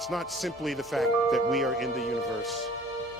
It's not simply the fact that we are in the universe,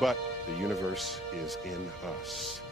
but the universe is in us.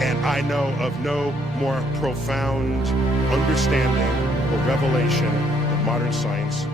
And I know of no more profound understanding or revelation that modern science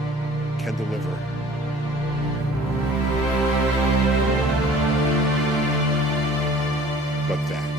can deliver. But that.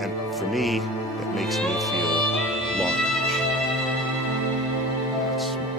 And for me, that makes me feel large, not small.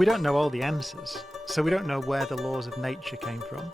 We don't know all the answers, so we don't know where the laws of nature came from.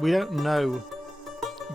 We don't know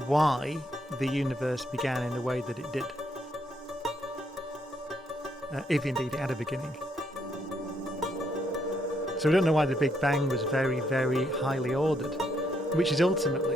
why the universe began in the way that it did, if indeed it had a beginning. So we don't know why the Big Bang was very, very highly ordered, which is ultimately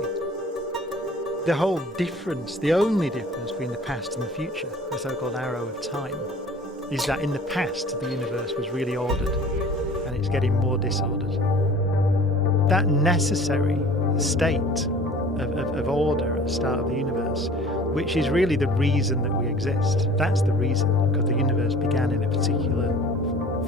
the whole difference, the only difference between the past and the future, the so-called arrow of time, is that in the past the universe was really ordered and it's getting more disordered. That necessary state of order at the start of the universe, which is really the reason that we exist, that's the reason, because the universe began in a particular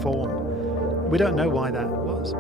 form. We don't know why that was.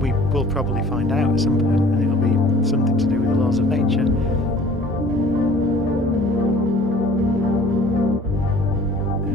We will probably find out at some point, and it'll be something to do with the laws of nature.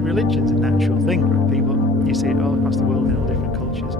Religion's a natural thing, right? People, you see it all across the world in all different cultures.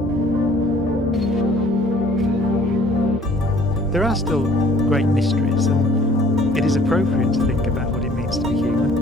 There are still great mysteries, and it is appropriate to think about what it means to be human.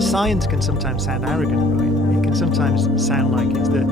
Science can sometimes sound arrogant, right? It can sometimes sound like it's the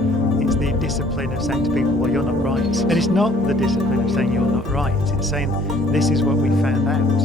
discipline of saying to people, well, you're not right. And it's not the discipline of saying you're not right. It's saying this is what we found out.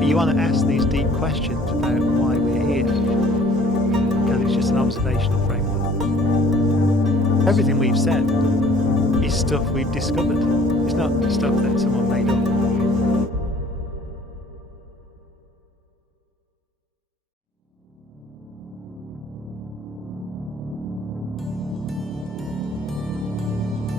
You want to ask these deep questions about why we're here, because it's just an observational framework. Everything we've said is stuff we've discovered. It's not stuff that someone made up.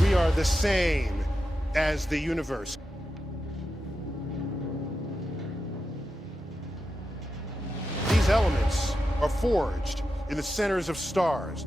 We are the same as the universe. These elements are forged in the centers of stars.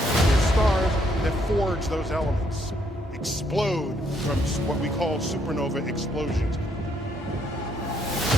The stars that forge those elements explode from what we call supernova explosions,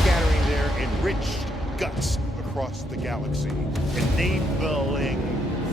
scattering their enriched guts across the galaxy, enabling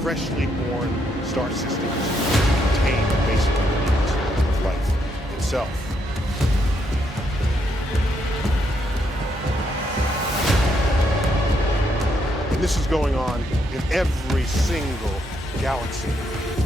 freshly born star systems to contain the basic ingredients of life itself. And this is going on in every single galaxy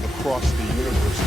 across the universe.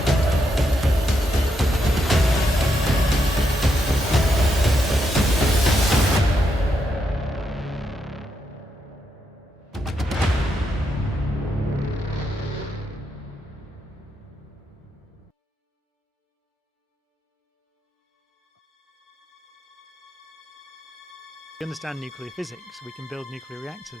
We understand nuclear physics, we can build nuclear reactors.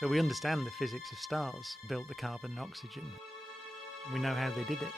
So we understand the physics of stars, built the carbon and oxygen. We know how they did it.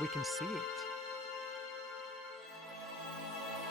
We can see it.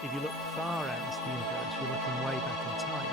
if you look far out into the universe, you're looking way back in time.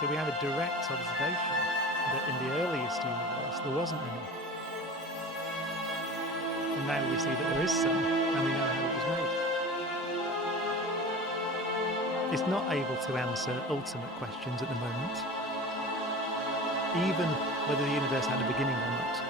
So we have a direct observation that in the earliest universe there wasn't any. And now we see that there is some, and we know how it was made. It's not able to answer ultimate questions at the moment, even whether the universe had a beginning or not.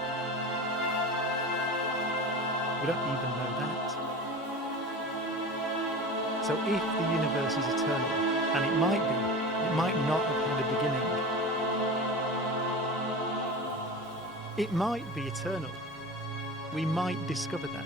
We don't even know that. So if the universe is eternal, and it might be, it might not have had a beginning. It might be eternal. We might discover that.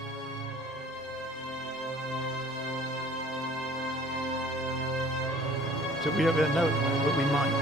So we don't really know at the moment, but we might.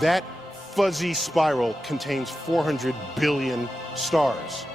That fuzzy spiral contains 400 billion stars.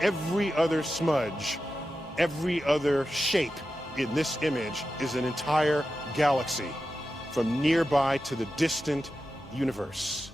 Every other smudge, every other shape in this image is an entire galaxy, from nearby to the distant universe.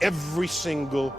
Every single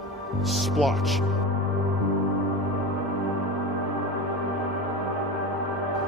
splotch.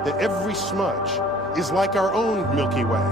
That every smudge is like our own Milky Way,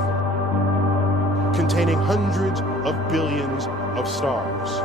containing hundreds of billions of stars,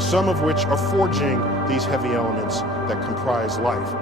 some of which are forging these heavy elements that comprise life,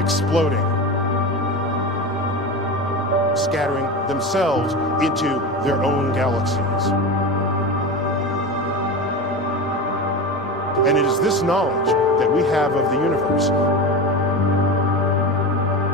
exploding, scattering themselves into their own galaxies. And it is this knowledge that we have of the universe,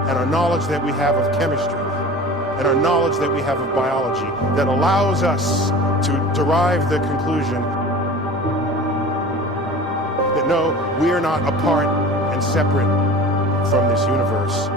and our knowledge that we have of chemistry, and our knowledge that we have of biology, that allows us to derive the conclusion that no, we are not apart and separate from this universe.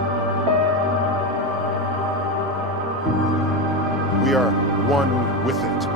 We are one with it.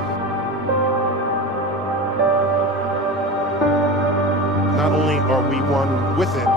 Not only are we one with it,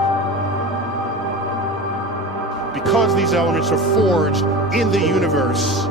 because these elements are forged in the universe,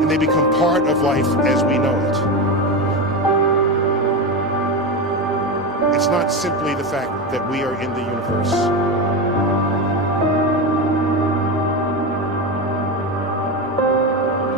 and they become part of life as we know it. It's not simply the fact that we are in the universe,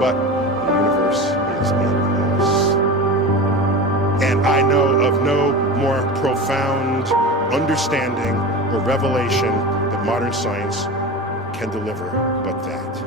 but the universe is in us. And I know of no more profound understanding or revelation that modern science can deliver but that.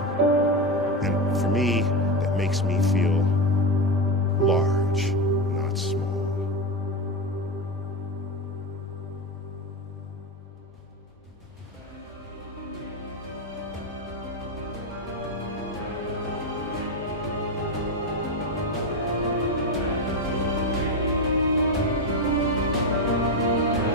And for me, that makes me feel